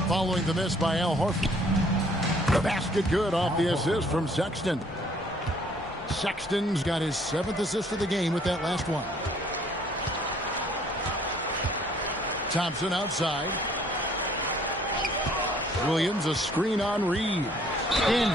Following the miss by Al Horford. The basket good off the assist from Sexton. Sexton's got his 7th assist of the game with that last one. Thompson outside. Williams a screen on Reeves. In.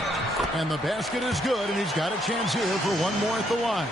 And the basket is good, and he's got a chance here for one more at the line.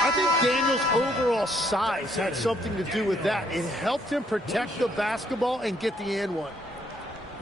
I think Daniels' overall size had something to do with that. It helped him protect the basketball and get the and one.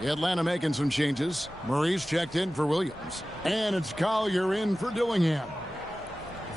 Atlanta making some changes. Murray's checked in for Williams. And it's Collier in for Dillingham.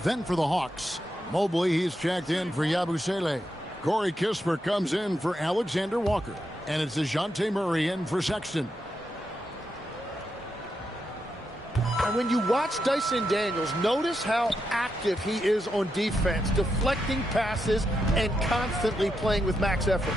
Then for the Hawks, Mobley, he's checked in for Yabusele. Corey Kispert comes in for Alexander Walker. And it's DeJounte Murray in for Sexton. And when you watch Dyson Daniels, notice how active he is on defense, deflecting passes and constantly playing with max effort.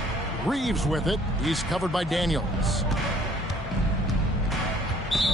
Reeves with it. He's covered by Daniels.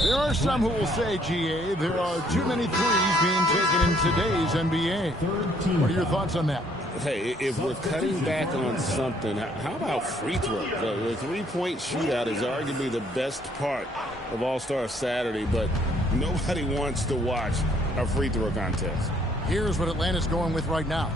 There are some who will say, GA, there are too many threes being taken in today's NBA. What are your thoughts on that? Hey, if we're cutting back on something, how about free throws? The three-point shootout is arguably the best part of All-Star Saturday, but nobody wants to watch a free throw contest. Here's what Atlanta's going with right now.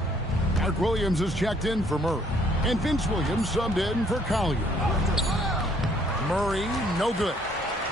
Mark Williams is checked in for Murray, and Vince Williams subbed in for Collier. Murray, no good.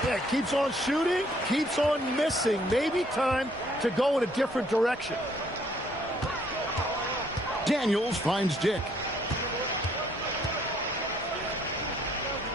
Yeah, keeps on shooting, keeps on missing. Maybe time to go in a different direction. Daniels finds Dick.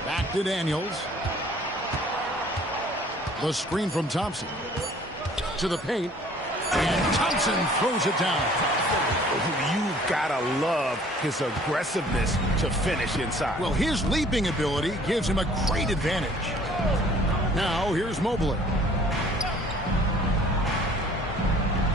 Back to Daniels. The screen from Thompson. To the paint. And Thompson throws it down. You've got to love his aggressiveness to finish inside. Well, his leaping ability gives him a great advantage. Now, here's Mobley.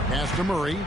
Pass to Murray.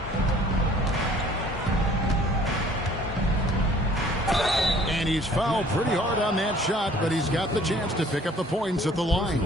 And he's fouled pretty hard on that shot, but he's got the chance to pick up the points at the line.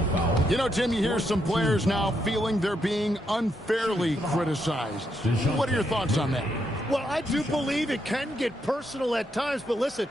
You know, Tim, you hear some players now feeling they're being unfairly criticized. What are your thoughts on that? Well, I do believe it can get personal at times, but listen,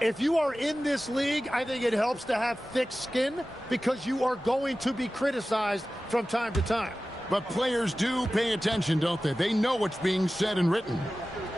if you are in this league, I think it helps to have thick skin because you are going to be criticized from time to time. But players do pay attention, don't they? They know what's being said and written.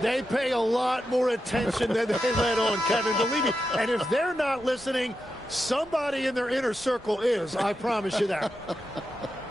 They pay a lot more attention than they let on, Kevin, believe me. And if they're not listening, somebody in their inner circle is, I promise you that.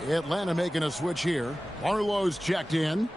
Atlanta making a switch here. Barlow's checked in.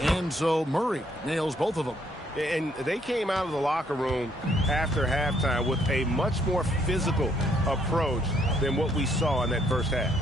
And so Murray nails both of them. And they came out of the locker room after halftime with a much more physical approach than what we saw in that first half.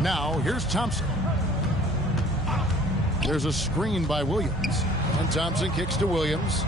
Now, here's Thompson. There's a screen by Williams. And Thompson kicks to Williams.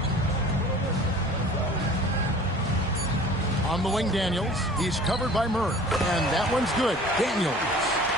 On the wing, Daniels. He's covered by Murray. And that one's good. Daniels.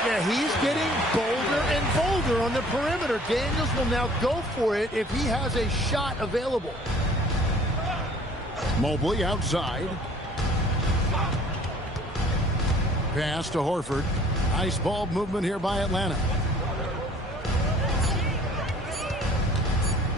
Yeah, he's getting bolder and bolder on the perimeter. Daniels will now go for it if he has a shot available. Mobley outside. Pass to Horford. Nice ball movement here by Atlanta.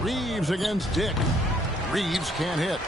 Reeves against Dick. Reeves can't hit.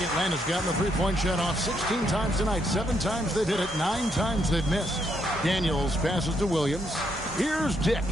Atlanta's gotten the three-point shot off 16 times tonight. 7 times they've hit it. 9 times they've missed. Daniels passes to Williams. Here's Dick.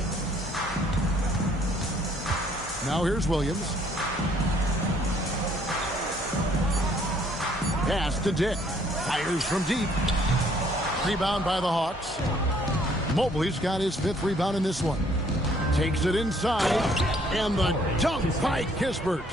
Now here's Williams. Pass to Dick. Fires from deep. Rebound by the Hawks. Mobley's got his 5th rebound in this one. Takes it inside. And the dunk by Kispert.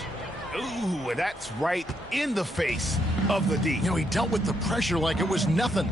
Ooh, that's right in the face of the D. You know, he dealt with the pressure like it was nothing.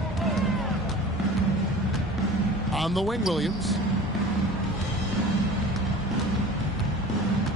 On the wing, Williams.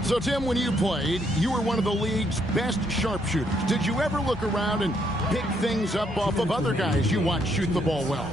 So, Tim, when you played, you were one of the league's best sharpshooters. Did you ever look around and pick things up off of other guys you watch shoot the ball well?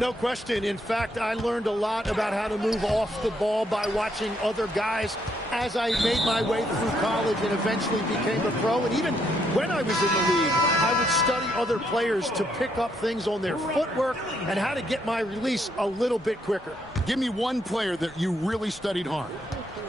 No question. In fact, I learned a lot about how to move off the ball by watching other guys as I made my way through college and eventually became a pro. And even when I was in the league, I would study other players to pick up things on their footwork and how to get my release a little bit quicker. Give me one player that you really studied hard.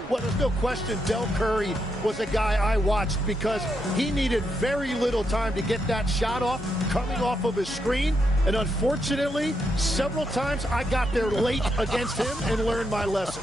Well, there's no question Del Curry was a guy I watched because he needed very little time to get that shot off coming off of his screen. And unfortunately, several times I got there late against him and learned my lesson.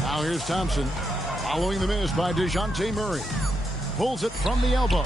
Now here's Thompson following the miss by DeJounte Murray. Pulls it from the elbow.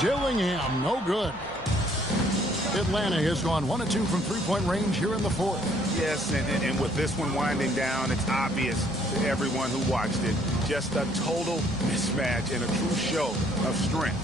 Dillingham, no good. Atlanta has gone 1 of 2 from three-point range here in the 4th. Yes, and with this one winding down, it's obvious to everyone who watched it. Just a total mismatch and a true show of strength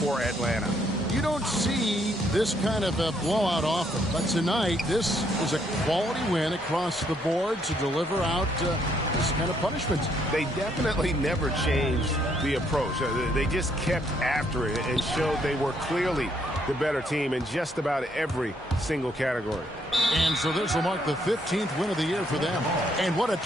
for Atlanta. You don't see this kind of a blowout often, but tonight this is a quality win across the board to deliver out this kind of punishment. They definitely never changed the approach. They just kept after it and showed they were clearly the better team in just about every single category. And so this will mark the 15th win of the year for them. And what a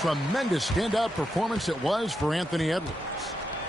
tremendous standout performance it was for Anthony Edwards.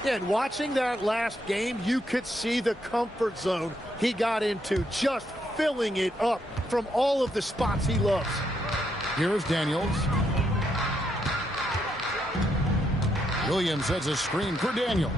Yeah, and watching that last game, you could see the comfort zone he got into, just filling it up from all of the spots he loves. Here's Daniels. Williams has a screen for Daniels.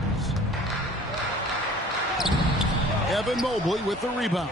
Evan Mobley with the rebound.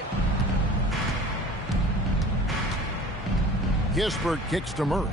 Kispert kicks to Murray.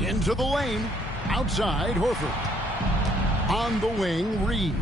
Into the lane. Outside, Horford. On the wing, Reeves.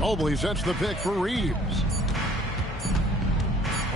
Mobley sets the pick for Reeves.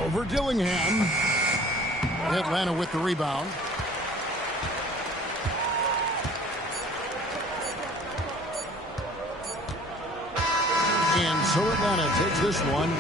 Over Dillingham. Atlanta with the rebound. And so Atlanta takes this one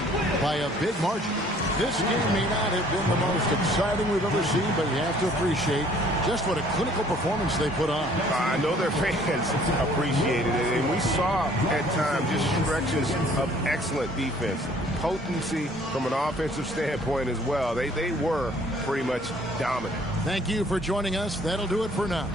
by a big margin. This game may not have been the most exciting we've ever seen, but you have to appreciate just what a clinical performance they put on. I know their fans appreciated it, and we saw at times just stretches of excellent defense. Potency from an offensive standpoint as well. They were pretty much dominant. Thank you for joining us. That'll do it for now.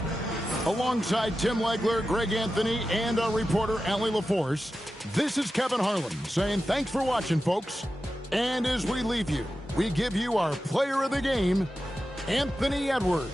Alongside Tim Legler, Greg Anthony, and our reporter, Allie LaForce, this is Kevin Harlan saying thanks for watching, folks. And as we leave you, we give you our player of the game, Anthony Edwards.